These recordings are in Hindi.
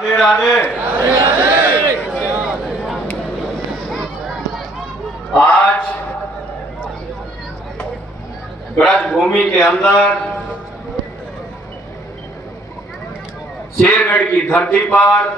राधे राधे। आज ब्रज भूमि के अंदर शेरगढ़ की धरती पर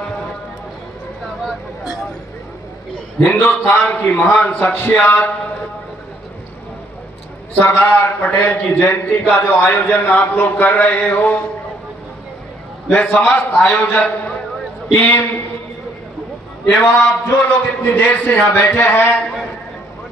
हिंदुस्तान की महान शख्सियत सरदार पटेल की जयंती का जो आयोजन आप लोग कर रहे हो, मैं समस्त आयोजक टीम एवं आप जो लोग इतनी देर से यहाँ बैठे हैं,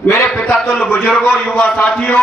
मेरे पितातुल्य बुजुर्गों, युवा साथियों,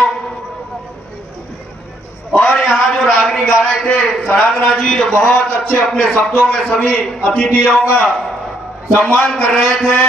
और यहाँ जो रागनी गा रहे थे सरागना जी, जो बहुत अच्छे अपने शब्दों में सभी अतिथियों का सम्मान कर रहे थे,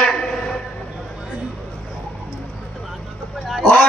और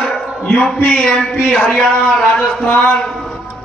यूपी, एमपी, हरियाणा, राजस्थान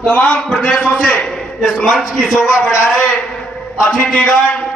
तमाम प्रदेशों से इस मंच की शोभा बढ़ा रहे अतिथिगण,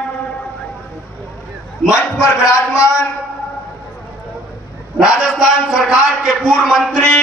मंच पर विराजमान राजस्थान सरकार के पूर्व मंत्री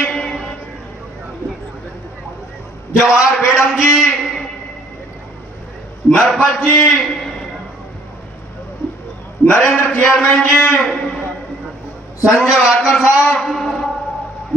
जवाहर बेगम जी, नरपत जी, नरेंद्र चेयरमैन जी, संजय वाकर साहब,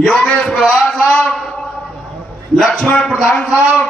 योगेश पवार साहब, लक्ष्मण प्रधान साहब,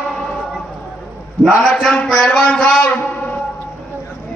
नानकचंद पहलवान साहब,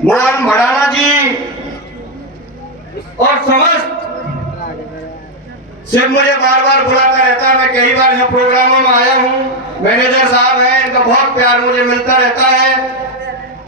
मोहन भड़ाना जी, और समस्त सिर्फ मुझे बार बार बुलाता रहता है। मैं कई बार यहाँ प्रोग्रामों में आया हूँ, मैनेजर साहब हैं, इनका बहुत प्यार मुझे मिलता रहता है।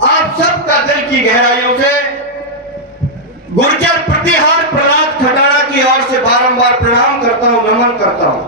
आप सबका दिल की गहराइयों से गुर्जर प्रतिहार प्रहलाद खटाड़ा की ओर से बारंबार प्रणाम करता हूँ, नमन करता हूँ।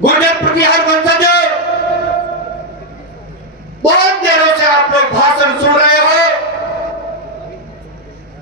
गुर्जर प्रतिहार वंशजों, बहुत देरों से आप लोग भाषण सुन रहे हो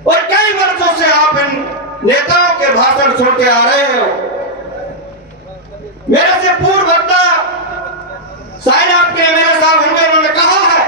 और कई वर्षों से आप इन नेताओं के भाषण सुनते आ रहे हो। मेरे से पूर्व वक्ता शायद आपके एमएलए साहब होंगे, उन्होंने कहा है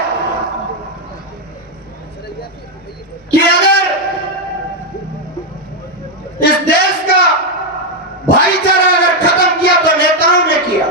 कि अगर इस देश का भाईचारा अगर खत्म किया तो नेताओं ने किया।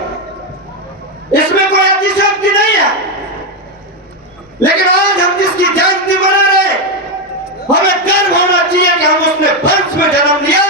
इसमें कोई अतिशयोक्ति नहीं है, लेकिन आज हम जिसकी जयंती मना रहे, हमें गर्व होना चाहिए कि हम उसने वंश में जन्म लिया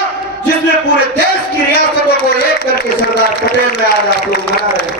जिसने पूरे देश की रियासतों को एक करके सरदार पटेल में आज आप लोग मना रहे हैं।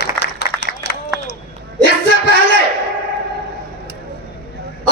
इससे पहले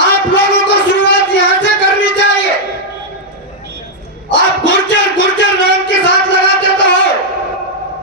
आप लोगों को शुरुआत यहां से करनी चाहिए। आप गुर्जर गुर्जर नाम के साथ लगाते तो हो,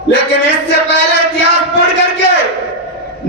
लेकिन इससे पहले इतिहास पढ़ करके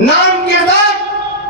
नाम के साथ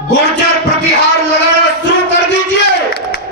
गुर्जर प्रतिहार लगाना शुरू कर दीजिए।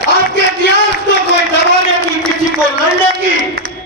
आपके इतिहास को कोई दबाने की, किसी को लड़ने की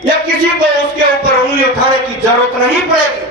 या किसी को उसके ऊपर उंगली उठाने की जरूरत नहीं पड़ेगी।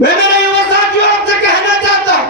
मैं मेरे युवा साथियों आपसे कहना चाहता हूं,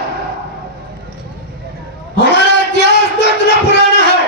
हमारा इतिहास तो इतना पुराना है।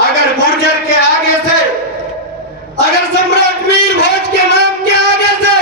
अगर गुर्जर के आगे से, अगर सम्राट मीर भोज के नाम के आगे से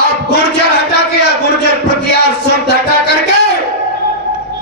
आप गुर्जर हटा के या गुर्जर प्रतिहार शब्द हटा करके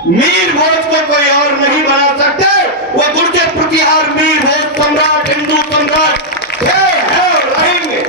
मीर भोज को कोई और नहीं बना सकते। वो गुर्जर प्रतिहार मीर भोज सम्राट, हिंदू सम्राट है और रहेंगे।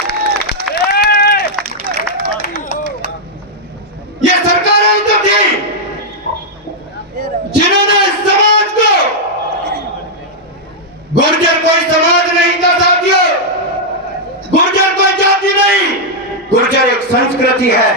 ये सरकारें तो थी जिन्होंने इस समाज को, गुर्जर कोई समाज नहीं था साथियों, गुर्जर कोई जाति नहीं, गुर्जर एक संस्कृति है।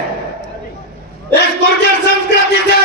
इस गुर्जर संस्कृति से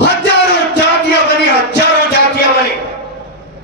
हजारों जातियां बनी, हजारों जातियां बनी।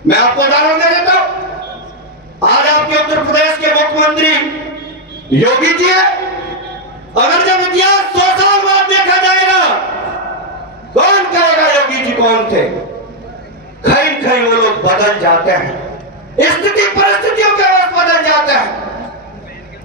मैं आपको उदाहरण दे देता हूं। आज आपके उत्तर प्रदेश के मुख्यमंत्री योगी जी है। अगर जब इतिहास 100 साल बाद देखा जाएगा, कौन कहेगा योगी जी कौन थे? कहीं कहीं वो लोग बदल जाते हैं, स्थिति परिस्थितियों के वक्त बदल जाते हैं।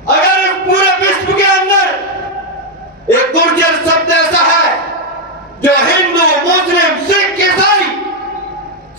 अगर इस पूरे विश्व के अंदर एक गुर्जर शब्द ऐसा है जो हिंदू, मुस्लिम, सिख, ईसाई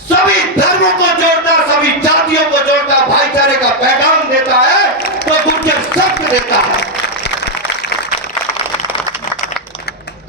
सभी धर्मों को जोड़ता, सभी जातियों को जोड़ता, भाईचारे का पैगाम देता है, तो गुर्जर शब्द देता है।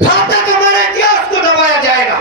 जहां तक हमारे इतिहास को दबाया जाएगा,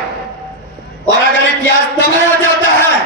और अगर इतिहास दबाया जाता है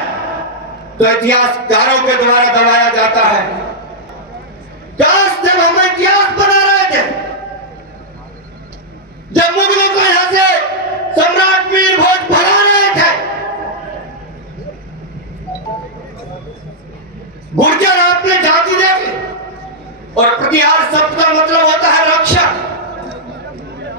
तो इतिहासकारों के द्वारा दबाया जाता है। काश जब हम इतिहास बना रहे थे, जब मुगलों को यहां से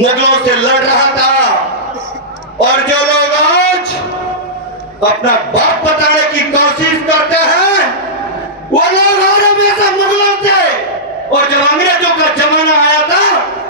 मुगलों से लड़ रहा था, और जो लोग आज अपना बाप बताने की कोशिश करते हैं वो लोग और हमेशा मुगलों से, और जब अंग्रेजों का जमाना आया था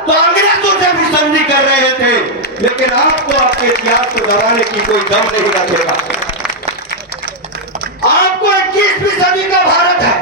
तो अंग्रेजों से भी संधि कर रहे थे, लेकिन आपको आपके इतिहास को दबाने की कोई दम नहीं रखेगा। आपको 21वीं सदी का भारत है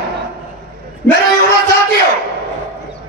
मेरे युवा साथियों,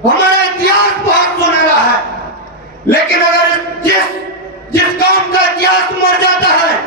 हमारा इतिहास बहुत सुनहरा है, लेकिन अगर जिस कौम का इतिहास मर जाता है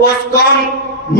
उस कौम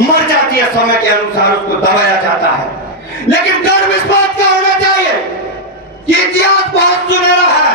मर जाती है, समय के अनुसार उसको दबाया जाता है। लेकिन गर्व इस बात का होना चाहिए कि इतिहास बहुत सुनहरा है,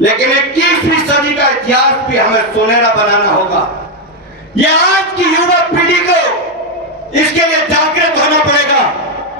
लेकिन 21वीं सदी का इतिहास भी हमें सुनहरा बनाना होगा। यह आज की युवा पीढ़ी को इसके लिए जागृत होना पड़ेगा।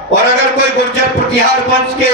और अगर कोई गुर्जर प्रतिहार वंश के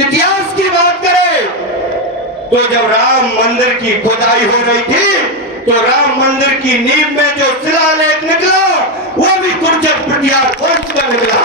इतिहास की बात करे तो जब राम मंदिर की खुदाई हो रही थी तो राम मंदिर की नींव में जो शिलालेख निकला वो भी गुर्जर प्रतिहार वंश का निकला।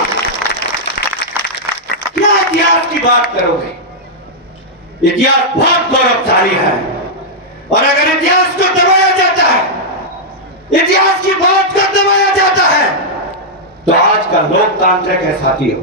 क्या इतिहास की बात करोगे? इतिहास बहुत गौरवशाली है, और अगर इतिहास को दबाया जाता है, इतिहास की बात को दबाया जाता है, तो आज का लोकतांत्रिक है साथियों,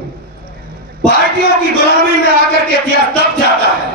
पार्टियों की गुलामी में आकर के इतिहास दब जाता है।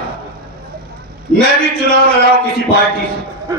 मैं भी चुनाव लड़ा किसी पार्टी से,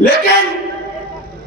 लेकिन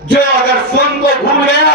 जो अगर स्वयं को भूल गया,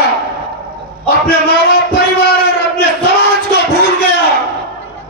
अपने माँ बाप, परिवार और अपने समाज को भूल गया,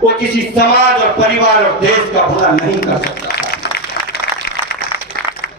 वो किसी समाज और परिवार और देश का भला नहीं कर सकता।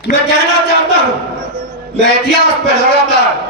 मैं कहना चाहता हूं, मैं इतिहास पर लगातार,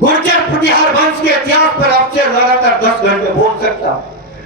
गुर्जर प्रतिहार वंश के इतिहास पर आपसे लगातार 10 घंटे बोल सकता हूं।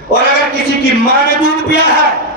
और अगर किसी की मां ने दूध पिया है,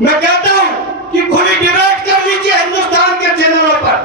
मैं कहता हूं कि खुली डिबेट कर लीजिए हिंदुस्तान के चैनलों पर,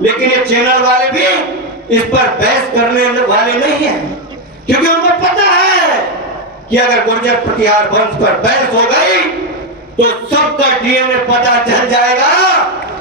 लेकिन ये चैनल वाले भी इस पर बहस करने वाले नहीं हैं, क्योंकि उनको पता है कि अगर गुर्जर प्रतिहार वंश पर बहस हो गई तो सबका डीएनए पता चल जाएगा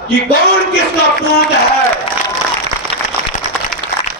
कि कौन किसका पूत है।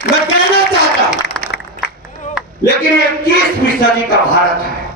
मैं कहना चाहता हूं, लेकिन 21वीं सदी का भारत है,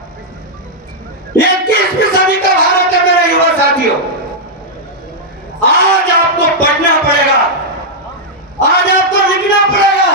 21वीं सदी का भारत है मेरे युवा साथियों। आज आपको पढ़ना पड़ेगा, आज आपको लिखना पड़ेगा।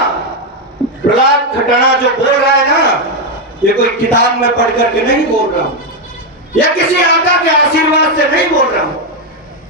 प्रहलाद खटाना जो बोल रहा है ना, ये कोई किताब में पढ़ करके नहीं बोल रहा हूं, या किसी आका के आशीर्वाद से नहीं बोल रहा हूं।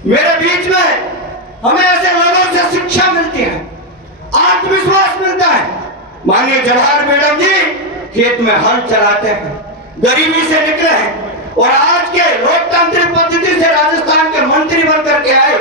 मेरे बीच में हमें ऐसे लोगों से शिक्षा मिलती है, आत्मविश्वास मिलता है। माननीय जवाहर मैडम जी खेत में हल चलाते हैं, गरीबी से निकले हैं, और आज के लोकतांत्रिक पद्धति से राजस्थान के मंत्री बन करके आए,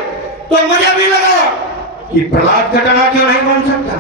तो मुझे भी लगा कि प्रहलाद खटाना क्यों नहीं बन सकता,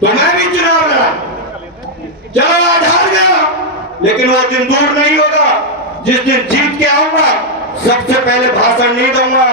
तो मैं भी चुनाव लड़ा। चलो आज हार गया, लेकिन वो दिन दूर नहीं होगा जिस दिन जीत के आऊंगा, सबसे पहले भाषण नहीं दूंगा,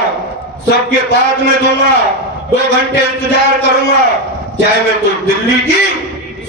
सबके बाद में दूंगा, 2 घंटे इंतजार करूंगा, चाहे मैं तो दिल्ली की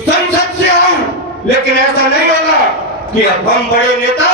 संसद से आऊं, लेकिन ऐसा नहीं होगा कि अब हम बड़े नेता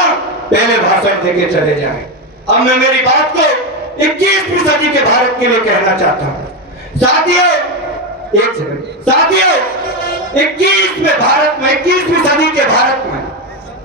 पहले भाषण देके चले जाएं। अब मैं मेरी बात को 21वीं सदी के भारत के लिए कहना चाहता हूं। साथियों, एक सेकंड साथियों, 21वें भारत में, 21वीं सदी के भारत में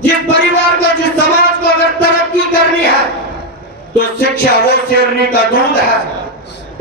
जिस परिवार को, जिस समाज को अगर तरक्की करनी है तो शिक्षा वो शेरनी का दूध है,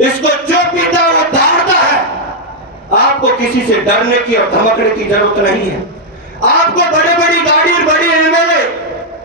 इसको जो पीता वो धारता है। आपको किसी से डरने की और धमकने की जरूरत नहीं है। आपको बड़े बड़ी गाड़ी, बड़ी एमएलए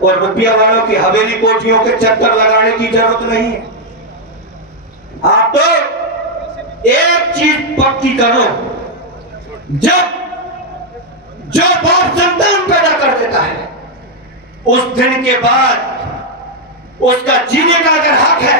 और रुपया वालों की हवेली कोठियों के चक्कर लगाने की जरूरत नहीं है। आप तो एक चीज पक्की करो, जब जो बाप संतान पैदा कर देता है उस दिन के बाद उसका जीने का अगर हक है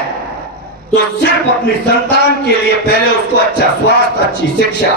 तो सिर्फ अपनी संतान के लिए पहले उसको अच्छा स्वास्थ्य, अच्छी शिक्षा,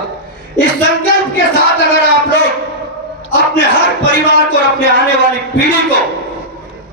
इस संकल्प के साथ अगर आप लोग अपने हर परिवार को और अपने आने वाली पीढ़ी को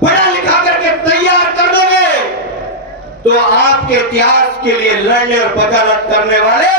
पढ़ा लिखा करके तैयार कर दोगे तो आपके इतिहास के लिए लड़ने और वकालत करने वाले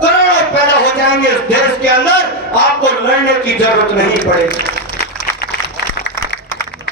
करोड़ों पैदा हो जाएंगे इस देश के अंदर। आपको लड़ने की जरूरत नहीं पड़ेगी।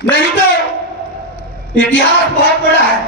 नहीं तो इतिहास बहुत बड़ा है।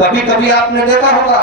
कभी कभी आपने देखा होगा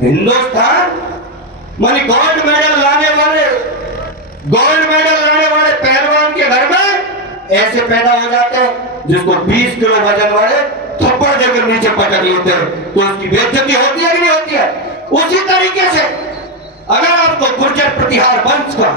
हिंदुस्तान मानी गोल्ड मेडल लाने वाले पहलवान के घर में ऐसे पैदा हो जाते हैं जिसको 20 किलो वजन वाले थप्पड़ देकर नीचे पटक लेते हैं तो उसकी बेइज्जती होती है कि नहीं होती है? उसी तरीके से अगर आपको गुर्जर प्रतिहार वंश का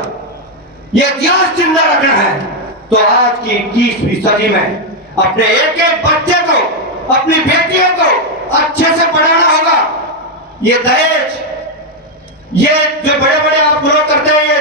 ये इतिहास जिंदा रखना है तो आज की 21वीं सदी में अपने एक एक बच्चे को, अपनी बेटियों को अच्छे से पढ़ाना होगा। ये दहेज, ये जो बड़े बड़े आप लोग करते हैं, ये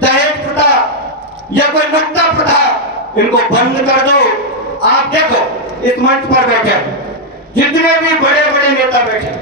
दहेज प्रथा या कोई नुक्ता प्रथा, इनको बंद कर दो। आप देखो इस मंच पर बैठे जितने भी बड़े बड़े नेता बैठे,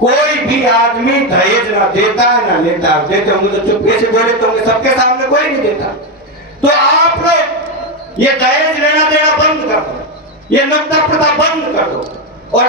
कोई भी आदमी दहेज ना देता ना लेता। देते होंगे तो चुपके से बोले तो सबके सामने कोई नहीं देता। तो आप लोग ये दहेज लेना देना बंद कर दो, ये नुक्ता प्रथा बंद कर दो। और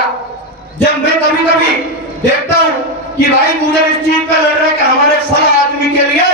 जब मैं कभी कभी देखता हूं कि भाई गुर्जर इस चीज पे लड़ रहे कि हमारे फला आदमी के लिए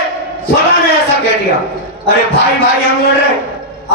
फला ने ऐसा कह दिया, अरे भाई भाई हम लड़ रहे।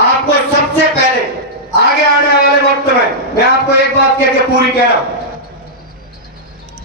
आपको सबसे पहले आगे आने वाले वक्त में मैं आपको एक बात कह के पूरी कह रहा हूं,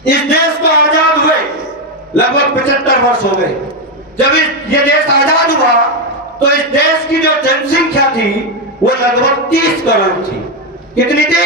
इस देश को आजाद हुए लगभग 75 वर्ष हो गए। जब ये देश आजाद हुआ तो इस देश की जो जनसंख्या थी वो लगभग 30 करोड़ थी। कितनी थी?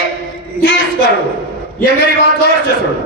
30 करोड़। ये मेरी बात गौर से सुनो।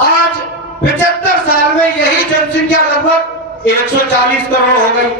आज 75 साल में यही जनसंख्या लगभग 140 करोड़ हो गई।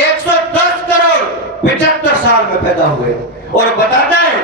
110 करोड़ 75 साल में पैदा हुए। और बताते हैं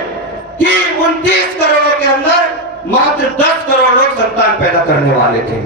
कि 29 करोड़ों के अंदर मात्र 10 करोड़ लोग संतान पैदा करने वाले थे।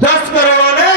10 करोड़ों ने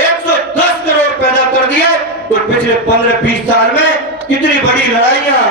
110 करोड़ पैदा कर दिए। तो पिछले 15-20 साल में कितनी बड़ी लड़ाइयां,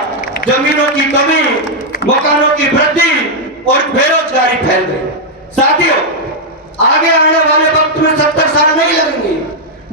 जमीनों की कमी, मकानों की वृद्धि और बेरोजगारी फैल गई। साथियों, आगे आने वाले वक्त में 70 साल नहीं लगेंगे।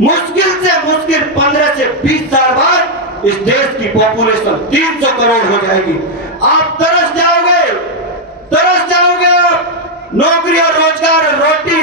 मुश्किल से मुश्किल 15 से 20 साल बाद इस देश की पॉपुलेशन 300 करोड़ हो जाएगी। आप तरस जाओगे आप नौकरी और रोजगार, रोटी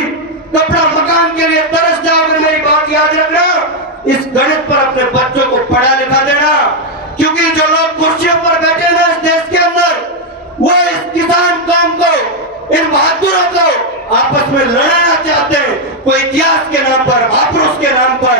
कपड़ा मकान के लिए तरस जाओगे। मेरी बात याद रखना, इस गणित पर अपने बच्चों को पढ़ा लिखा देना, क्योंकि जो लोग कुर्सियों पर बैठे हैं इस देश के अंदर, वो इस किसान कौम को, इन बहादुरों को आपस में लड़ाना चाहते हैं। कोई इतिहास के नाम पर, महापुरुष के नाम पर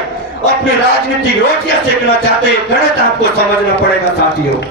अपनी राजनीतिक रोटियां सेकना चाहते हैं। गणित आपको समझना पड़ेगा साथियों।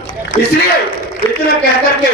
इसलिए इतना कहकर के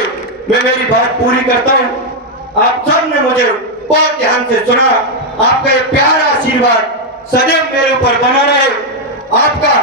मैं मेरी बात पूरी करता हूं। आप सब ने मुझे बहुत ध्यान से सुना। आपका ये प्यारा आशीर्वाद सदैव मेरे ऊपर बना रहे। आपका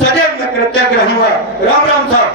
सदैव मैं कृतज्ञ रहूंगा। राम राम साहब।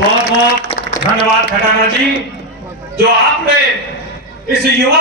बहुत बहुत धन्यवाद खटाना जी, जो आपने इस युवा